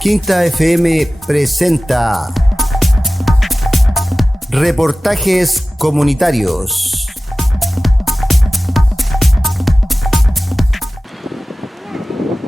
Quinta FM presenta Reportajes Comunitarios.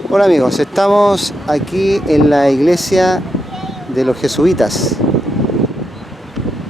Hola amigos, estamos aquí en la iglesia de los jesuitas,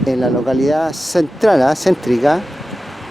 en la localidad central, céntrica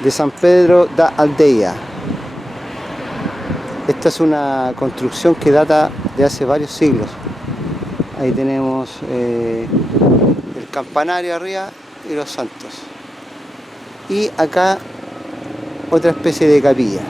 de San Pedro da Aldeia. Esta es una construcción que data de hace varios siglos. Ahí tenemos el campanario arriba y los santos. Y acá otra especie de capilla.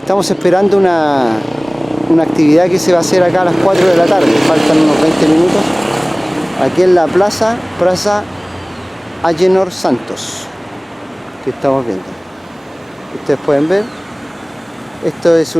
Estamos esperando una actividad que se va a hacer acá a las 4 de la tarde. Faltan unos 20 minutos. Aquí en la plaza Agenor Santos, que estamos viendo. Ustedes pueden ver. Esto es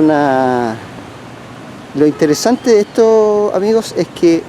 Lo interesante de esto, amigos, es que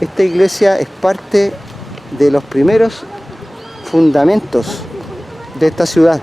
esta iglesia es parte de los primeros fundamentos de esta ciudad.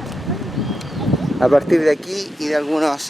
A partir de aquí y de algunas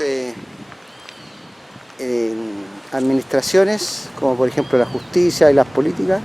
administraciones, como por ejemplo la justicia y las políticas,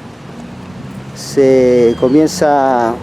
se comienza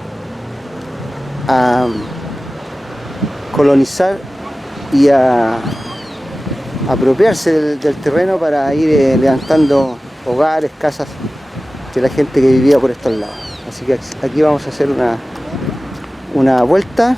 a colonizar y a apropiarse del terreno para ir levantando hogares, casas de la gente que vivía por estos lados. Así que aquí vamos a hacer una vuelta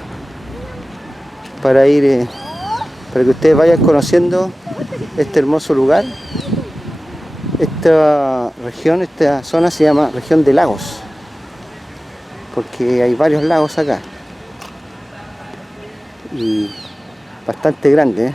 para ir para que ustedes vayan conociendo este hermoso lugar. Esta región, esta zona se llama región de lagos, porque hay varios lagos acá y bastante grande,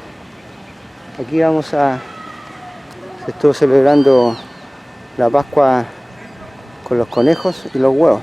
Aquí se estuvo celebrando la Pascua con los conejos y los huevos,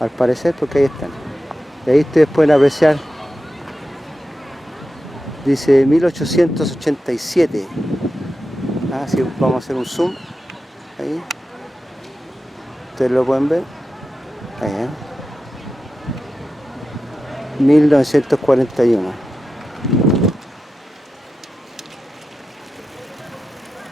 al parecer, porque ahí están. Y ahí ustedes pueden apreciar, dice 1887. Sí, vamos a hacer un zoom. Ahí. Ustedes lo pueden ver. Ahí, 1941.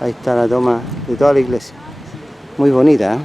Ahí está la toma de toda la iglesia. Muy bonita,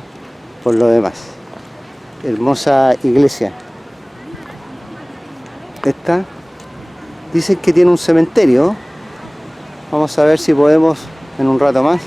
por lo demás. Hermosa iglesia. Esta. Dicen que tiene un cementerio. Vamos a ver si podemos en un rato más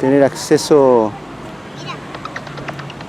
tener acceso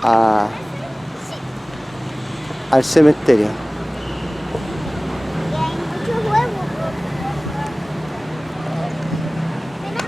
al cementerio.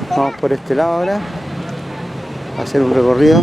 Vamos por este lado ahora a hacer un recorrido.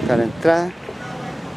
Está la entrada.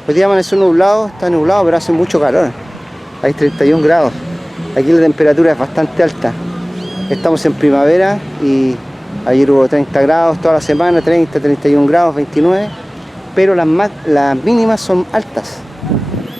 Hoy día amaneció nublado, está nublado, pero hace mucho calor. Hay 31 grados. Aquí la temperatura es bastante alta. Estamos en primavera y ayer hubo 30 grados toda la semana, 30, 31 grados, 29. Pero las mínimas son altas.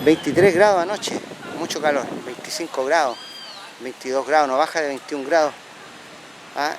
23 grados anoche, mucho calor. 25 grados, 22 grados, no baja de 21 grados.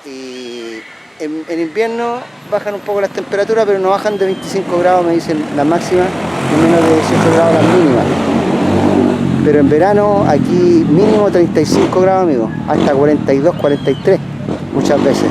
Y en invierno bajan un poco las temperaturas, pero no bajan de 25 grados, me dicen las máximas, y menos de 18 grados las mínimas. Pero en verano aquí mínimo 35 grados, amigos, hasta 42, 43 muchas veces.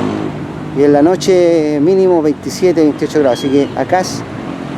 Y en la noche mínimo 27, 28 grados, así que acá es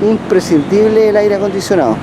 imprescindible el aire acondicionado.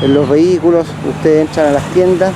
En los vehículos, ustedes entran a las tiendas,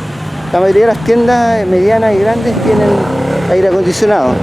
la mayoría de las tiendas medianas y grandes tienen aire acondicionado,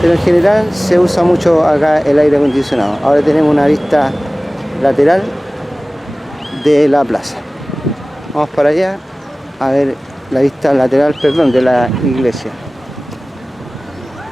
pero en general se usa mucho acá el aire acondicionado. Ahora tenemos una vista lateral de la plaza. Vamos para allá a ver la vista lateral, de la iglesia.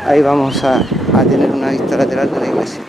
Ahí vamos a tener una vista lateral de la iglesia.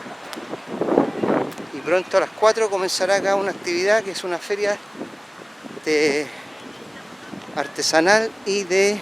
Y pronto a las 4 comenzará acá una actividad que es una feria artesanal y de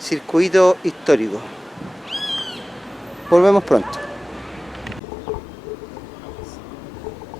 circuito histórico. Volvemos pronto.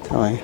Estamos ahí.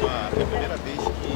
É a primeira vez que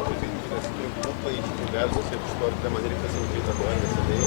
a prefeitura se preocupa em divulgar o centro histórico da maneira que está sendo feito agora nessa lei.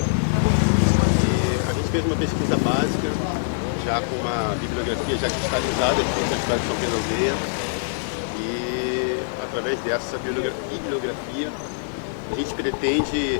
E a gente fez uma pesquisa básica, já com uma bibliografia já cristalizada aqui no Centro Histórico de São Pedro da Aldeia. E a através dessa bibliografia, a gente pretende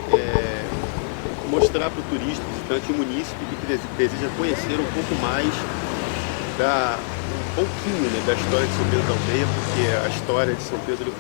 mostrar para o turista, visitante e munícipe que deseja conhecer um pouco mais um pouquinho, né, da história de São Pedro da Aldeia, porque a história de São Pedro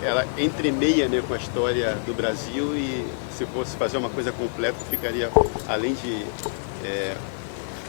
ela entremeia, né, com a história do Brasil, e se fosse fazer uma coisa completa ficaria, além de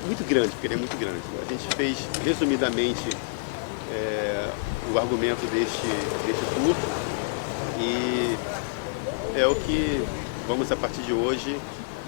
muito grande, ficaria muito grande. A gente fez resumidamente o argumento deste tour, e é o que vamos, a partir de hoje,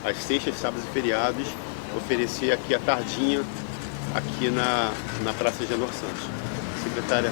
às sextas, sábados e feriados, oferecer aqui à tardinha, aqui na Praça Genor Santos. Secretária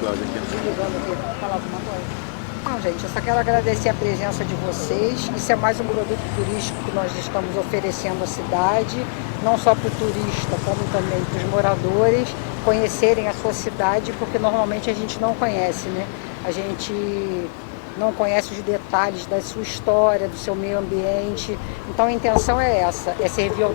Cláudia aqui. Desligando aqui, vamos falar alguma coisa? Não, gente, eu só quero agradecer a presença de vocês. Isso é mais um produto turístico que nós estamos oferecendo à cidade, não só para o turista, como também para os moradores conhecerem a sua cidade, porque normalmente a gente não conhece, né? A gente não conhece os detalhes da sua história, do seu meio ambiente. Então a intenção é essa, é servir ao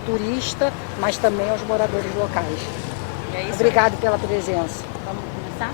turista, mas também aos moradores locais. É isso. Obrigado pela presença. Vamos começar?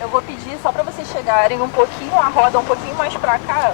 Eu vou pedir só para vocês chegarem um pouquinho, a roda um pouquinho mais para cá,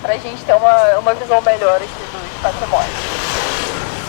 para a gente ter uma visão melhor aqui dos patrimônios.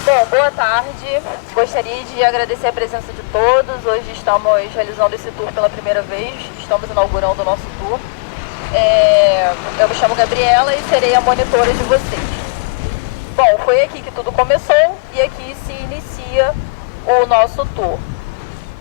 Bom, boa tarde. Gostaria de agradecer a presença de todos. Hoje estamos realizando esse tour pela primeira vez. Estamos inaugurando o nosso tour. Eu me chamo Gabriela e serei a monitora de vocês. Bom, foi aqui que tudo começou e aqui se inicia o nosso tour.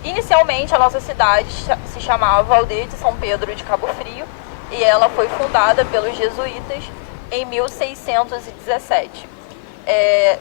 Inicialmente, a nossa cidade se chamava Aldeia de São Pedro de Cabo Frio e ela foi fundada pelos jesuítas em 1617.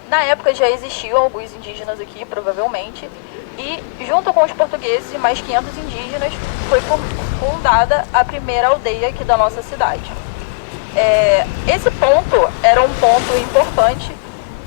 Na época já existiam alguns indígenas aqui, provavelmente, e junto com os portugueses e mais 500 indígenas foi fundada a primeira aldeia aqui da nossa cidade. Esse ponto era um ponto importante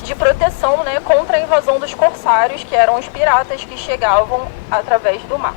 de proteção, né, contra a invasão dos corsários, que eram os piratas que chegavam através do mar.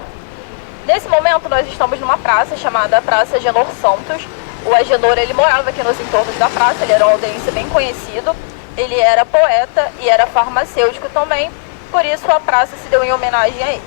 Nesse momento nós estamos numa praça chamada Praça Genor Santos. O Agenor, ele morava aqui nos entornos da praça, ele era um aldeense bem conhecido. Ele era poeta e era farmacêutico também, por isso a praça se deu em homenagem a ele.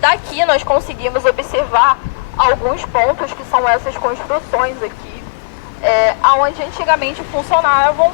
Daqui nós conseguimos observar alguns pontos que são essas construções aqui, onde antigamente funcionavam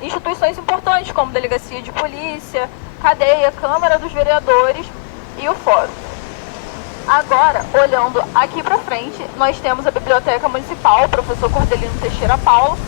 instituições importantes, como delegacia de polícia, cadeia, Câmara dos Vereadores e o Fórum. Agora, olhando aqui para frente, nós temos a Biblioteca Municipal, professor Cordelino Teixeira Paulo.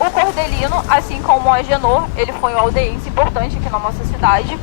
O Cordelino, assim como o Agenor, ele foi um aldeense importante aqui na nossa cidade.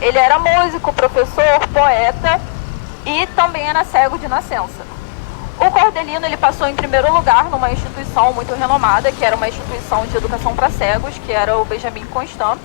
Ele era músico, professor, poeta e também era cego de nascença. O Cordelino, ele passou em primeiro lugar numa instituição muito renomada, que era uma instituição de educação para cegos, que era o Benjamin Constant,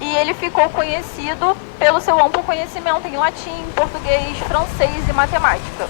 e ele ficou conhecido pelo seu amplo conhecimento em latim, português, francês e matemática.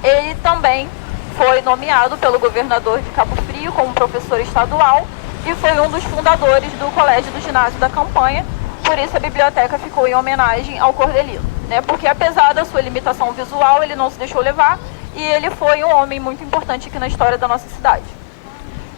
Ele também foi nomeado pelo governador de Cabo Frio como professor estadual e foi um dos fundadores do Colégio do Ginásio da Campanha, por isso a biblioteca ficou em homenagem ao Cordelino, né? Porque apesar da sua limitação visual, ele não se deixou levar e ele foi um homem muito importante aqui na história da nossa cidade.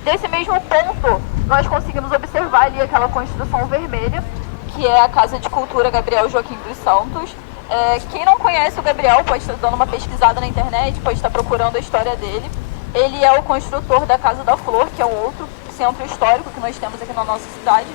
Desse mesmo ponto, nós conseguimos observar ali aquela construção vermelha, que é a Casa de Cultura Gabriel Joaquim dos Santos. Quem não conhece o Gabriel pode estar dando uma pesquisada na internet, pode estar procurando a história dele. Ele é o construtor da Casa da Flor, que é um outro centro histórico que nós temos aqui na nossa cidade.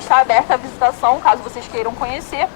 Está aberta à visitação, caso vocês queiram conhecer.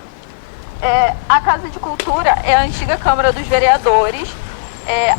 A Casa de Cultura é a antiga Câmara dos Vereadores.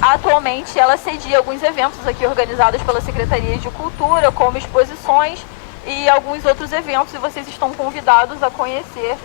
Atualmente ela cedia alguns eventos aqui organizados pela Secretaria de Cultura, como exposições e alguns outros eventos, e vocês estão convidados a conhecer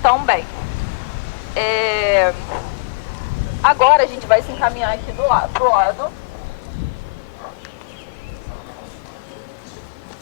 também. Agora a gente vai se encaminhar aqui pro lado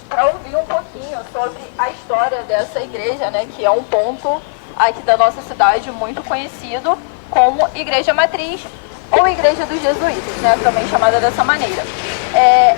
para ouvir um pouquinho sobre a história dessa igreja, né, que é um ponto aqui da nossa cidade muito conhecido como Igreja Matriz ou Igreja dos Jesuítas, né, também chamada dessa maneira.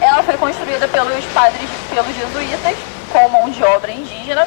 Ela foi construída pelos jesuítas com mão de obra indígena.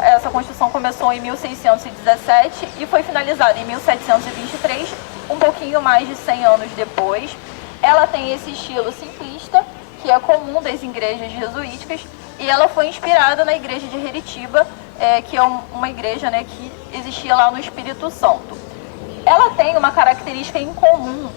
Essa construção começou em 1617 e foi finalizada em 1723, um pouquinho mais de 100 anos depois. Ela tem esse estilo simplista, que é comum das igrejas jesuíticas, e ela foi inspirada na igreja de Heritiba, que é uma igreja, né, que existia lá no Espírito Santo. Ela tem uma característica em comum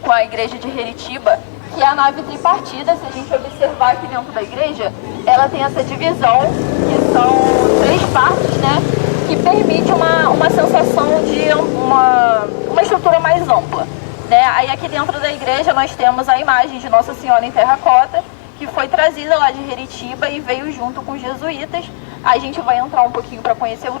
com a igreja de Heritiba, que é a nave tripartida. Se a gente observar aqui dentro da igreja, ela tem essa divisão, que são 3 partes, né, que permite uma sensação de uma estrutura mais ampla, né? Aí aqui dentro da igreja nós temos a imagem de Nossa Senhora em terracota, que foi trazida lá de Heritiba e veio junto com os jesuítas. A gente vai entrar um pouquinho para conhecer, vou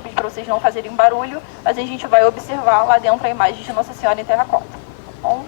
pedir para vocês não fazerem barulho, mas a gente vai observar lá dentro a imagem de Nossa Senhora em terracota. Tá bom?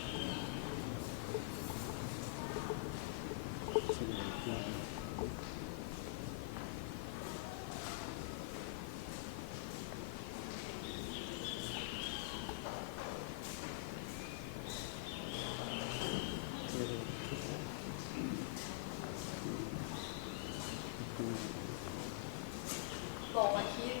Bom, aqui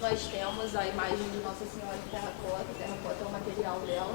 nós temos a imagem de Nossa Senhora em terracota. A terracota é o material dela.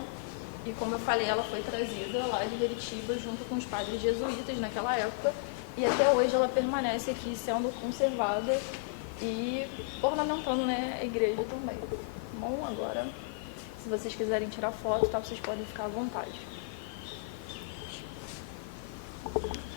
E como eu falei, ela foi trazida lá de Heritiba junto com os padres jesuítas naquela época. E até hoje ela permanece aqui sendo conservada e ornamentando, né, a igreja também. Bom, agora, se vocês quiserem tirar foto, tá, vocês podem ficar à vontade.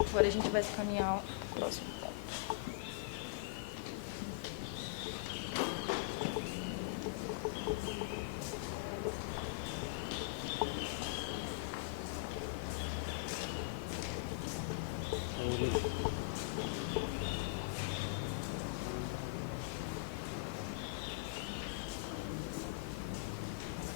Agora a gente vai se caminhar pro próximo ponto.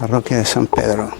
Parroquia de San Pedro.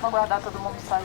Vamos aguardar todo mundo sair.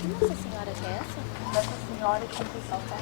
Que Nossa Senhora que é essa? Nossa Senhora de Conceição, tá?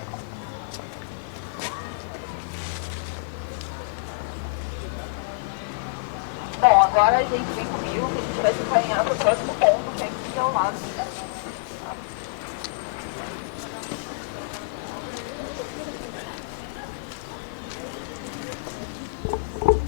Bom, agora a gente vem comigo, que a gente vai se encaminhar para o próximo ponto, que é aqui ao lado.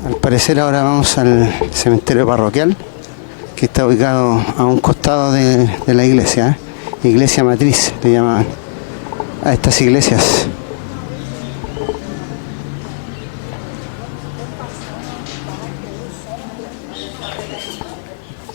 Al parecer ahora vamos al cementerio parroquial, que está ubicado a un costado de la iglesia, iglesia matriz, le llaman a estas iglesias.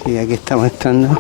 Y aquí estamos entrando.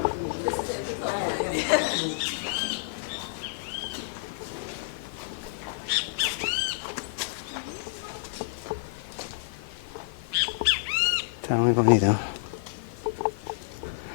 Está muy bonito.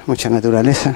Mucha naturaleza.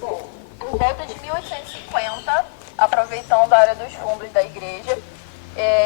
Bom, por volta de 1850, aproveitando a área dos fundos da igreja,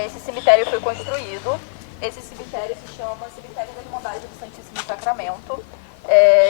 esse cemitério foi construído. Esse cemitério se chama Cemitério da Irmandade do Santíssimo Sacramento.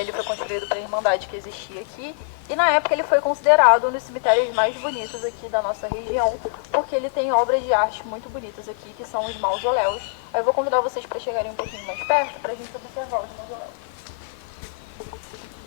Ele foi construído para a Irmandade que existia aqui. E na época ele foi considerado um dos cemitérios mais bonitos aqui da nossa região, porque ele tem obras de arte muito bonitas aqui, que são os mausoléus. Aí eu vou convidar vocês para chegarem um pouquinho mais perto, para a gente observar os mausoléus.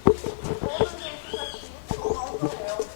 Todos esses aqui são mausoléus,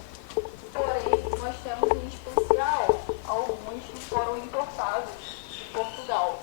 porém nós temos em especial alguns que foram importados de Portugal.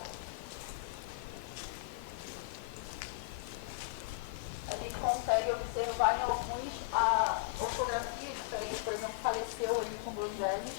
A gente consegue observar em alguns a ortografia diferente. Por exemplo, faleceu ali com 2 L's,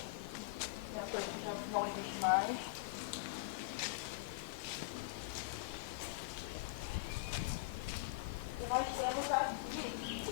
né, coisa que já não existe mais. E nós temos aqui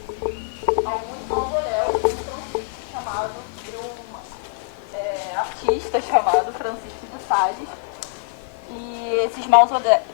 alguns mausoléus de um Francisco chamado, de um artista chamado Francisco de Sales. E esses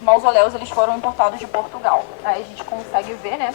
mausoléus eles foram importados de Portugal. Aí a gente consegue ver, né,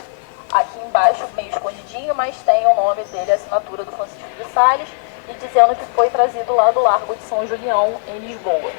aqui embaixo, meio escondidinho, mas tem o nome dele, a assinatura do Francisco de Sales, e dizendo que foi trazido lá do Largo de São Julião, em Lisboa.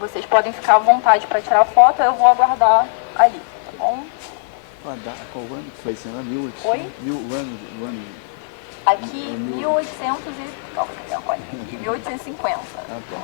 Vocês podem ficar à vontade para tirar foto, eu vou aguardar ali, tá bom? Qual ano que foi esse ano? 1800? Oi? O ano. Aqui, 1800 e... Calma, que tem uma colinha aqui, 1850. Ah, tá.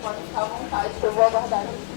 Pode ficar à vontade, que eu vou aguardar ali.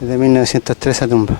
Es de 1903 esa tumba.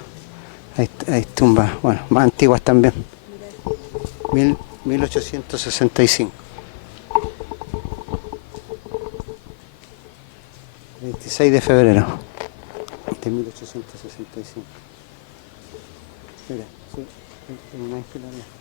Hay tumbas, bueno, más antiguas también. 1865. 26 de febrero de 1865. Mira, sí, hay una fila de...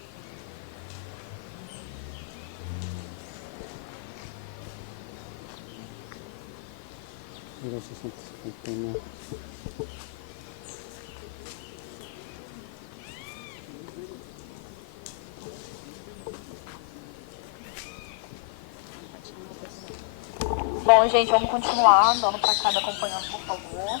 Bom, gente, vamos continuar andando para cá, acompanhando, por favor.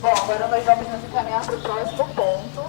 Bom, agora nós vamos nos encaminhar para o próximo ponto.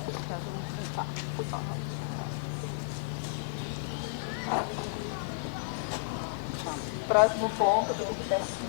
Próximo ponto do beleza.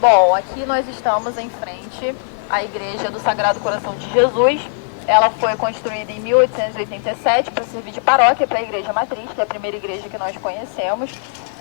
Bom, aqui nós estamos em frente à Igreja do Sagrado Coração de Jesus. Ela foi construída em 1887 para servir de paróquia para a Igreja Matriz, que é a primeira igreja que nós conhecemos.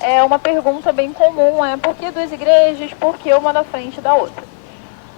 É uma pergunta bem comum, por que duas igrejas, por que uma na frente da outra?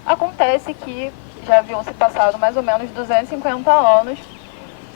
Acontece que já haviam se passado mais ou menos 250 anos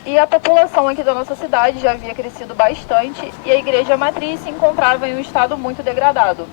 e a população aqui da nossa cidade já havia crescido bastante e a Igreja Matriz se encontrava em um estado muito degradado.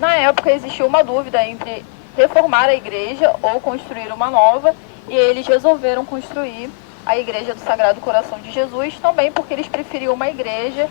Na época existiu uma dúvida entre reformar a igreja ou construir uma nova, e eles resolveram construir a Igreja do Sagrado Coração de Jesus, também porque eles preferiam uma igreja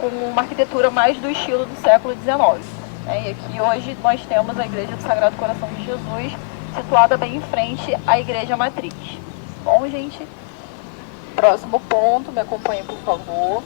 com uma arquitetura mais do estilo do século XIX. E aqui hoje nós temos a Igreja do Sagrado Coração de Jesus, situada bem em frente à Igreja Matriz. Bom, gente? Próximo ponto, me acompanhe, por favor.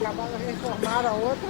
Acabaram de reformar a outra.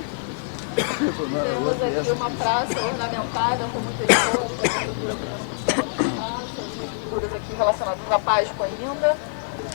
Temos aqui uma praça ornamentada com muitas flores, figuras aqui relacionadas à Páscoa ainda.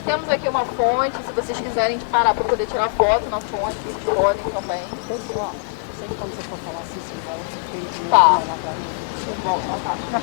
Temos aqui uma fonte, se vocês quiserem parar para poder tirar foto na fonte, vocês podem também. Pessoal, sempre quando você for falar assim, se volta, Tá. tá.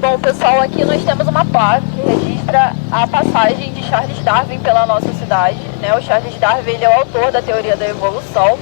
Bom, pessoal, aqui nós temos uma placa que registra a passagem de Charles Darwin pela nossa cidade, né? O Charles Darwin, ele é o autor da teoria da evolução.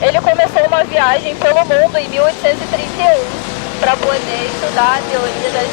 Ele começou uma viagem pelo mundo em 1831 para poder estudar a teoria das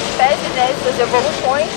espécies, né, suas evoluções.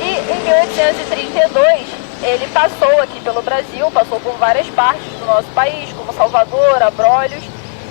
E em 1832 ele passou aqui pelo Brasil, passou por várias partes do nosso país, como Salvador, Abrolhos,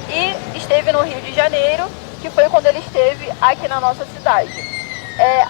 e esteve no Rio de Janeiro, que foi quando ele esteve aqui na nossa cidade.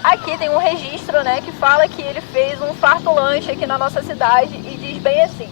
Aqui tem um registro, né, que fala que ele fez um farto lanche aqui na nossa cidade e diz bem assim: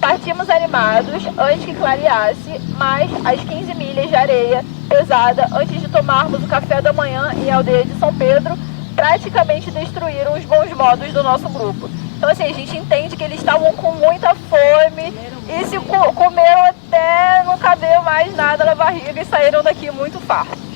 partimos animados antes que clareasse, mas as 15 milhas de areia pesada antes de tomarmos o café da manhã em aldeia de São Pedro praticamente destruíram os bons modos do nosso grupo. Então assim, a gente entende que eles estavam com muita fome e se comeram até não caber mais nada na barriga e saíram daqui muito fartos.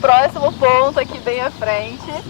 Próximo ponto aqui bem à frente. Aqui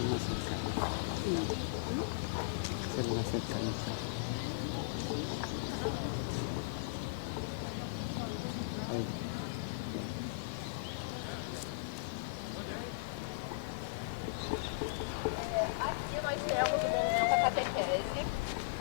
nós temos o monumento à catequese.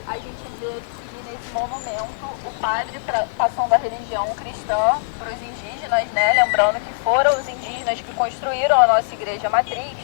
A gente vê aqui nesse monumento o padre passando a religião cristã para os indígenas, né? Lembrando que foram os indígenas que construíram a nossa igreja matriz.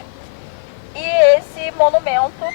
E esse monumento,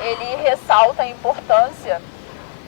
ele ressalta a importância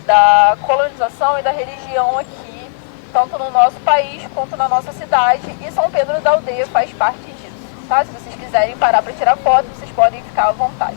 da colonização e da religião aqui, tanto no nosso país quanto na nossa cidade, e São Pedro da Aldeia faz parte disso, tá? Se vocês quiserem parar para tirar foto, vocês podem ficar à vontade.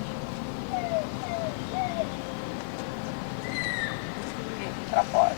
Tirar foto.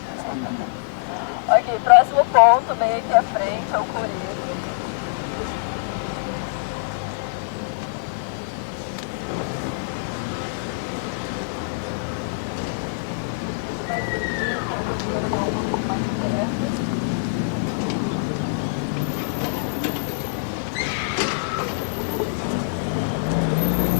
Ok, próximo ponto, bem aqui à frente, é o coreto.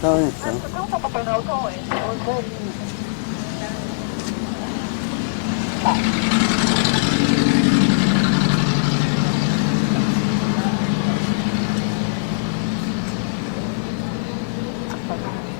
Tá onde então? Não tá Papai Noel tão longe.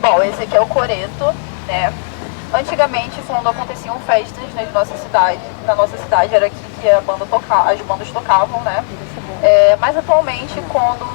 Bom, esse aqui é o coreto, né? Antigamente, quando aconteciam festas na nossa cidade era aqui que as bandas tocavam, né? Mas atualmente, quando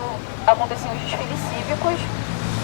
aconteciam os desfiles cívicos,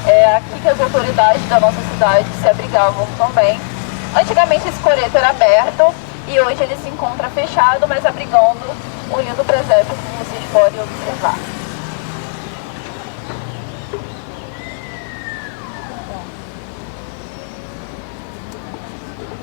é aqui que as autoridades da nossa cidade se abrigavam também. Antigamente esse coreto era aberto e hoje ele se encontra fechado, mas abrigando um lindo presépio, como vocês podem observar.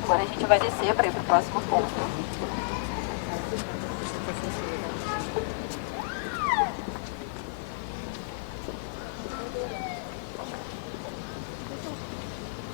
Agora a gente vai descer para ir para o próximo ponto.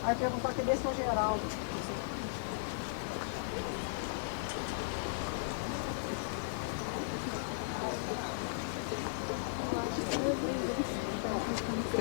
Aí perguntar que desse é o Geraldo.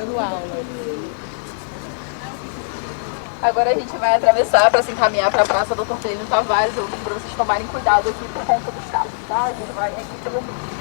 dando aula. Agora a gente vai atravessar para se encaminhar para a Praça Doutor Plínio Tavares. Eu para vocês tomarem cuidado aqui por conta dos carros, tá? A gente vai aqui pelo meio.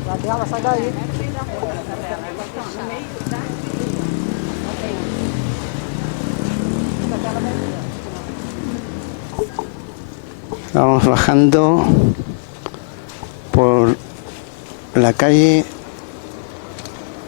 Isabela, sai daí. Vamos bajando por la calle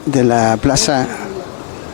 de la plaza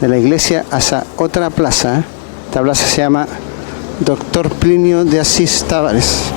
de la iglesia hacia otra plaza. Esta plaza se llama Doctor Plinio de Assis Tavares.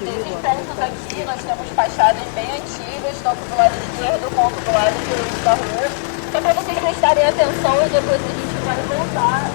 Nesses pontos aqui nós temos fachadas bem antigas, tanto do lado esquerdo quanto do lado direito da rua. Só para vocês prestarem atenção e depois a gente vai voltar.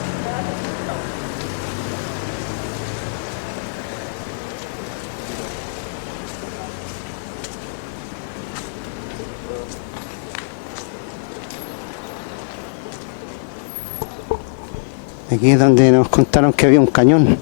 Aquí es donde nos contaron que había un cañón.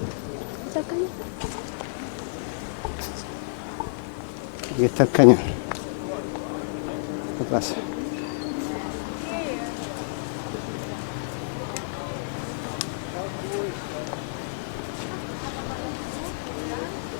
Aquí está el cañón. ¿Qué pasa?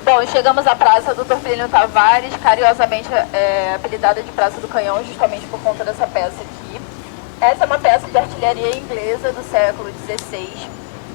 Bom, chegamos à Praça Doutor Plínio Tavares, carinhosamente apelidada de Praça do Canhão, justamente por conta dessa peça aqui. Essa é uma peça de artilharia inglesa do século XVI.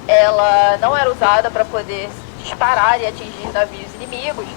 Ela não era usada para poder disparar e atingir navios inimigos,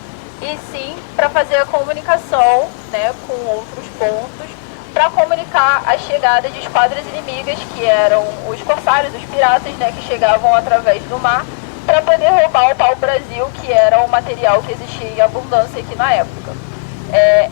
e sim para fazer a comunicação, né, com outros pontos, para comunicar a chegada de esquadras inimigas, que eram os corsários, os piratas, né, que chegavam através do mar, para poder roubar o pau-brasil, que era um material que existia em abundância aqui na época.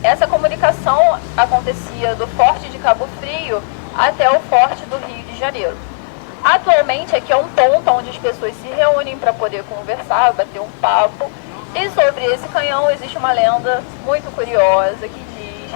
Essa comunicação acontecia do Forte de Cabo Frio até o Forte do Rio de Janeiro. Atualmente aqui é um ponto onde as pessoas se reúnem para poder conversar, bater um papo. E sobre esse canhão existe uma lenda muito curiosa que diz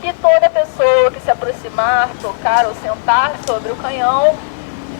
que toda pessoa que se aproximar, tocar ou sentar sobre o canhão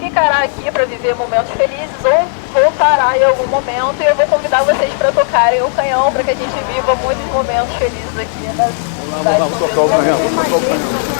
ficará aqui para viver momentos felizes ou voltará em algum momento. E eu vou convidar vocês para tocarem o canhão para que a gente viva muitos momentos felizes aqui na cidade. Vamos tocar o canhão, vamos tocar o canhão.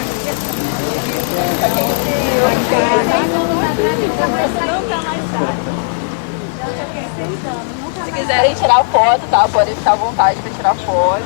Se quiserem tirar foto, tá? Podem ficar à vontade para tirar foto.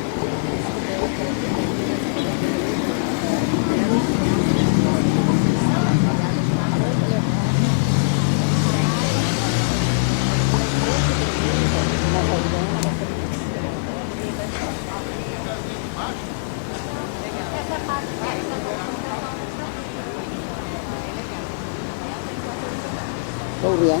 Todo bien.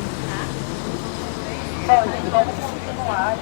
Bom, gente, vamos continuar.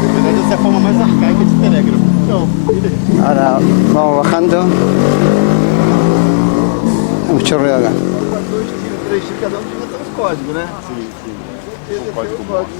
Na verdade, essa é a forma mais arcaica de telégrafo. Então, Ahora vamos bajando. Hay mucho ruido acá. 2 tiros, 3 tiros, cada um devia ter uns códigos, né? sim, sim. Tem código um código,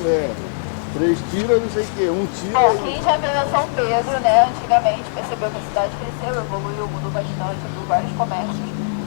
3 tiros, não sei o que, 1 tiro. Bom, quem já veio a São Pedro, né, antigamente, percebeu que a cidade cresceu, evoluiu, mudou bastante, abriu vários comércios.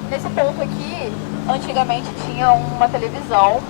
Nesse ponto aqui, antigamente tinha uma televisão,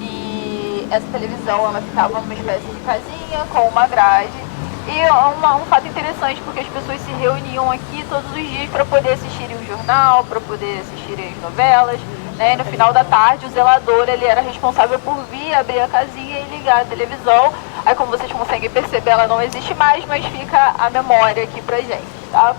e essa televisão ela ficava numa espécie de casinha com uma grade. E um fato interessante, porque as pessoas se reuniam aqui todos os dias para poder assistirem o jornal, para poder assistirem as novelas, né? E no final da tarde o zelador ele era responsável por vir, abrir a casinha e ligar a televisão. Aí, como vocês conseguem perceber, ela não existe mais, mas fica a memória aqui pra gente, tá?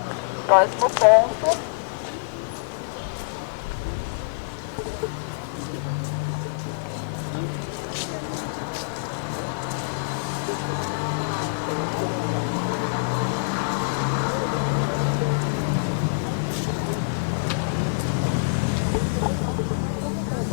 Próximo ponto.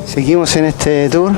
Seguimos en este tour.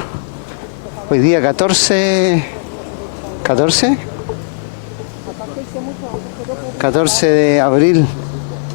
Hoy día 14 14. 14 de abril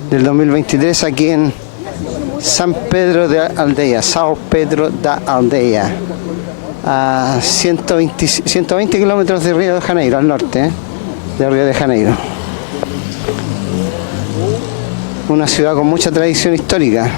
del 2023 aquí en San Pedro de Aldeia, São Pedro da Aldeia, a 120 kilómetros de Río de Janeiro, al norte de Río de Janeiro. Una ciudad con mucha tradición histórica.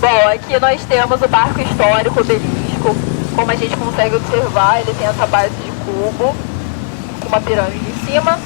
Bom, aqui nós temos o barco histórico Obelisco. Como a gente consegue observar, ele tem essa base de cubo, com uma pirâmide em cima.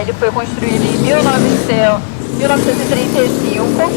Ele foi construído em 1935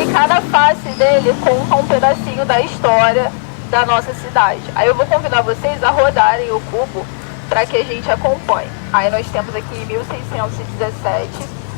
e cada face dele conta um pedacinho da história da nossa cidade. Aí eu vou convidar vocês a rodarem o cubo para que a gente acompanhe. Aí nós temos aqui em 1617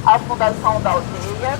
a fundação da aldeia.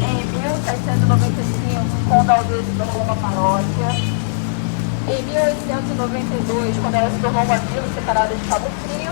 Em 1795, quando a aldeia se tornou uma paróquia. Em 1892, quando ela se tornou uma vila separada de Cabo Frio.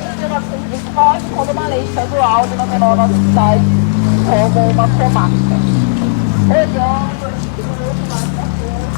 Em 1929, quando uma lei estadual denominou a nossa cidade como uma comarca. Olhando aqui para o outro lado da rua,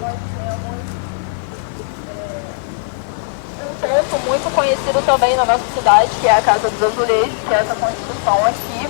nós temos um ponto muito conhecido também na nossa cidade, que é a Casa dos Azulejos, que é essa construção aqui.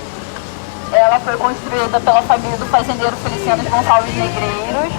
Ela foi construída pela família do fazendeiro Feliciano de Gonçalves Negreiros.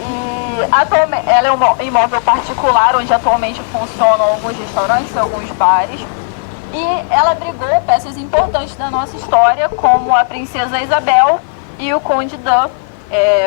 E atualmente, ela é um imóvel particular, onde atualmente funcionam alguns restaurantes, alguns bares. E ela abrigou peças importantes da nossa história, como a Princesa Isabel e o Conde Dan.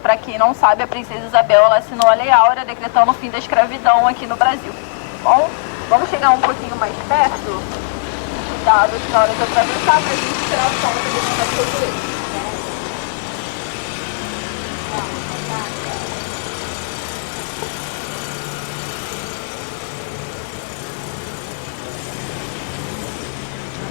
Para quem não sabe, a Princesa Isabel ela assinou a Lei Áurea, decretando o fim da escravidão aqui no Brasil. Bom, vamos chegar um pouquinho mais perto. Cuidado na hora de atravessar para a gente tirar foto desse negócio.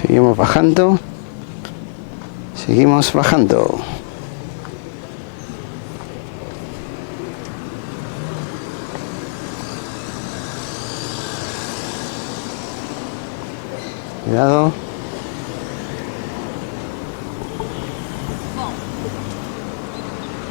Seguimos bajando. Seguimos bajando. Cuidado.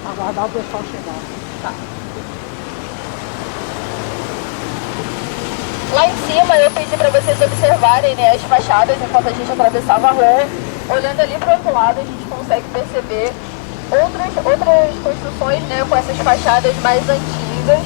Aguardar o pessoal chegar. Tá. Lá em cima eu pedi para vocês observarem, né, as fachadas enquanto a gente atravessava a rua. Olhando ali para o outro lado a gente consegue perceber outras construções, né, com essas fachadas mais antigas.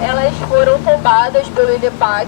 Elas foram tombadas pelo INEPAC.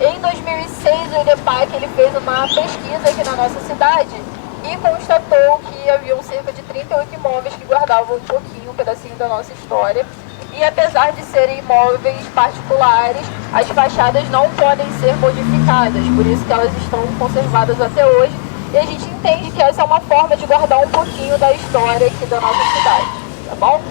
Em 2006 o INEPAC ele fez uma pesquisa aqui na nossa cidade e constatou que haviam cerca de 38 imóveis que guardavam um pedacinho da nossa história. E apesar de serem imóveis particulares, as fachadas não podem ser modificadas, por isso que elas estão conservadas até hoje. E a gente entende que essa é uma forma de guardar um pouquinho da história aqui da nossa cidade, tá bom?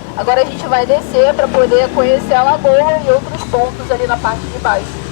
Agora a gente vai descer para poder conhecer a lagoa e outros pontos ali na parte de baixo.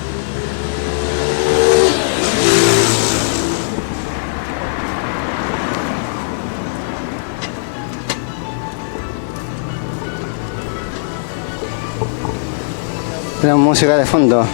Tenemos música de fondo.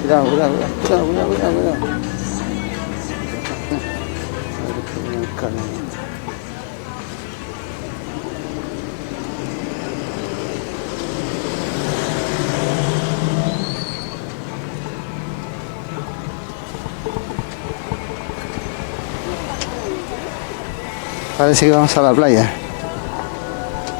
Cuidado. Parece que vamos a la playa.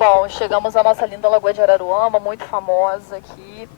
Bom, chegamos à nossa linda Lagoa de Araruama, muito famosa aqui.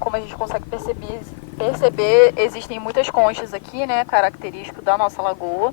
Como a gente consegue perceber, existem muitas conchas aqui, né, característico da nossa lagoa.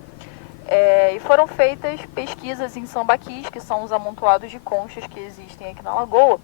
E foram feitas pesquisas em sambaquis, que são os amontoados de conchas que existem aqui na lagoa.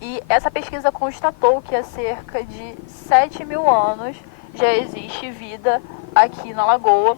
E essa pesquisa constatou que há cerca de 7.000 anos já existe vida aqui na lagoa,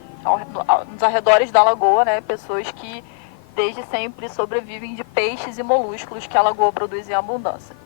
nos arredores da lagoa, né, pessoas que desde sempre sobrevivem de peixes e molúsculos que a lagoa produz em abundância.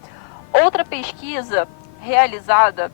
Outra pesquisa realizada,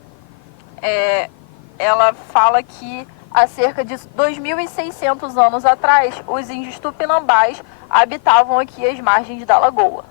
ela fala que há cerca de 2.600 anos atrás, os índios tupinambás habitavam aqui as margens da lagoa.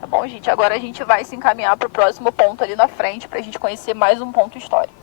Tá bom, gente? Agora a gente vai se encaminhar para o próximo ponto ali na frente, para a gente conhecer mais um ponto histórico.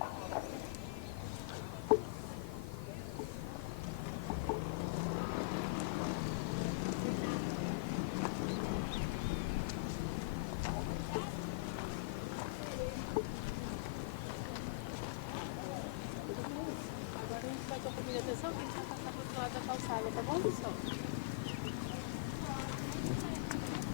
Atenção, que a gente vai passar para o outro lado da calçada, tá bom, pessoal?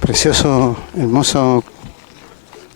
Precioso, hermoso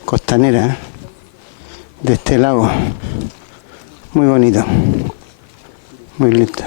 costanera de este lago, muy bonito, muy lindo.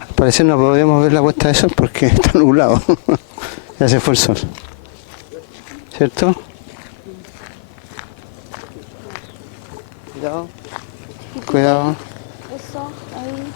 Al parecer no podemos ver la puesta de sol porque está nublado, ya se fue el sol, ¿cierto? Cuidado, cuidado. Eso, ahí.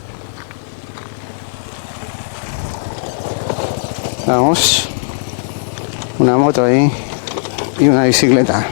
Vamos, una moto ahí y una bicicleta.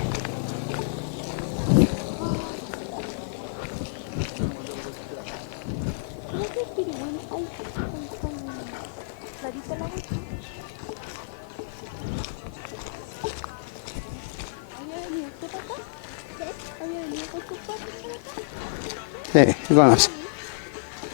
Sí, conoce.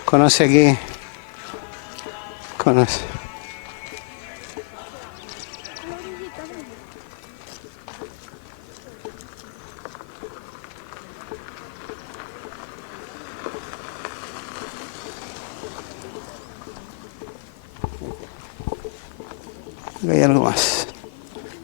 Conoce aquí. Conoce. Hay algo más.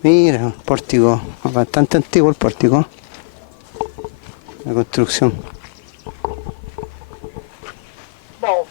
Mira, un pórtico, bastante antiguo el pórtico. La construção. Bom,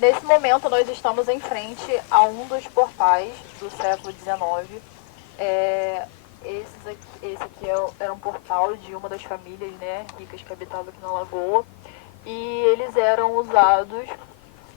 nesse momento nós estamos em frente a um dos portais do século XIX. Esse aqui era um portal de uma das famílias, né, ricas que habitavam aqui na lagoa. E eles eram usados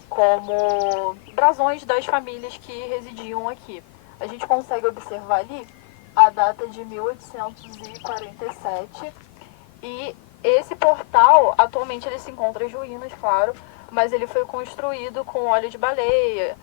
como brasões das famílias que residiam aqui. A gente consegue observar ali a data de 1847 e esse portal, atualmente ele se encontra em ruínas, claro, mas ele foi construído com óleo de baleia,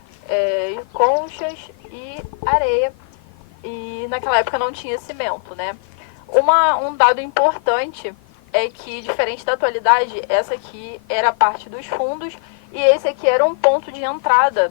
conchas e areia, e naquela época não tinha cimento, né? Um dado importante é que, diferente da atualidade, essa aqui era a parte dos fundos e esse aqui era um ponto de entrada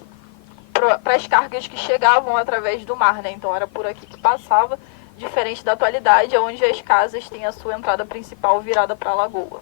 para as cargas que chegavam através do mar, né? Então era por aqui que passava, diferente da atualidade, onde as casas têm a sua entrada principal virada para a lagoa,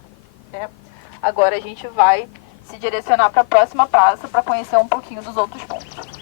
né? Agora a gente vai se direcionar para a próxima praça para conhecer um pouquinho dos outros pontos.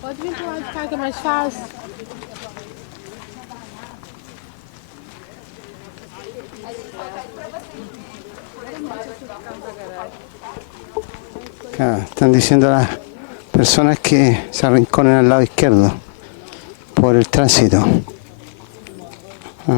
Pode vir pro lado de cá que é mais fácil. Están diciendo las personas que se arrinconen al lado izquierdo por el tránsito.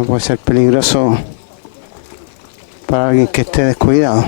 Puede ser peligroso para alguien que esté descuidado.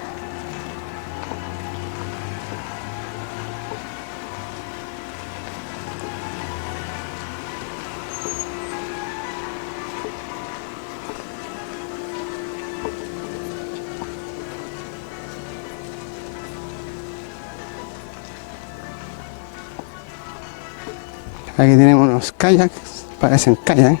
Aquí tenemos unos kayaks, parecen kayaks,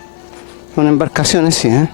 son embarcaciones, sí, ¿eh?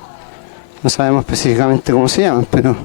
No sabemos específicamente cómo se llaman, pero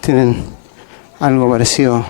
tienen algo parecido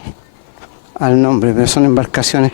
al nombre, pero son embarcaciones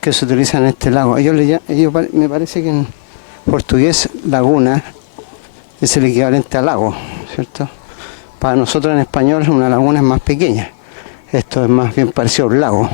que se utilizan en este lago. Me parece que en portugués laguna es el equivalente a lago, ¿cierto? Para nosotros en español una laguna es más pequeña, esto es más bien parecido a un lago.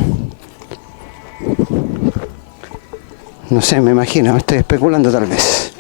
No sé, me imagino, estoy especulando tal vez.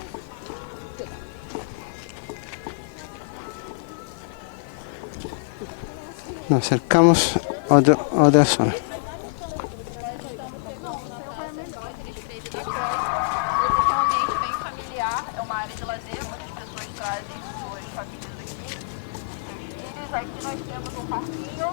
Nos acercamos a otra zona. Existe um ambiente bem familiar, é uma área de lazer, muitas pessoas trazem suas famílias aqui, seus filhos. Aqui nós temos um parquinho,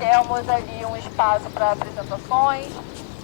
temos ali um espaço para apresentações,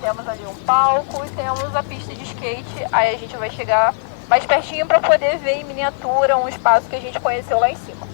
temos ali um palco e temos a pista de skate. Aí a gente vai chegar mais pertinho para poder ver em miniatura um espaço que a gente conheceu lá em cima.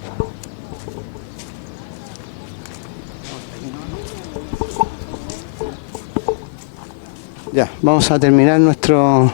Ya, vamos a terminar nuestro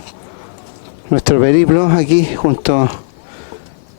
periplo aquí junto,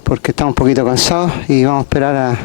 porque estamos un poquito cansados y vamos a esperar a...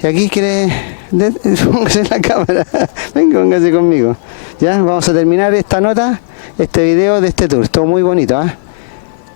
Y aquí póngase en la cámara, venga, póngase conmigo. Ya, vamos a terminar esta nota, este video de este tour, todo muy bonito, ¿eh?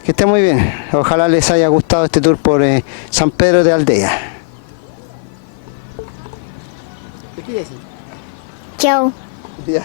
Que esté muy bien, ojalá les haya gustado este tour por San Pedro de Aldea. Chao. Ya.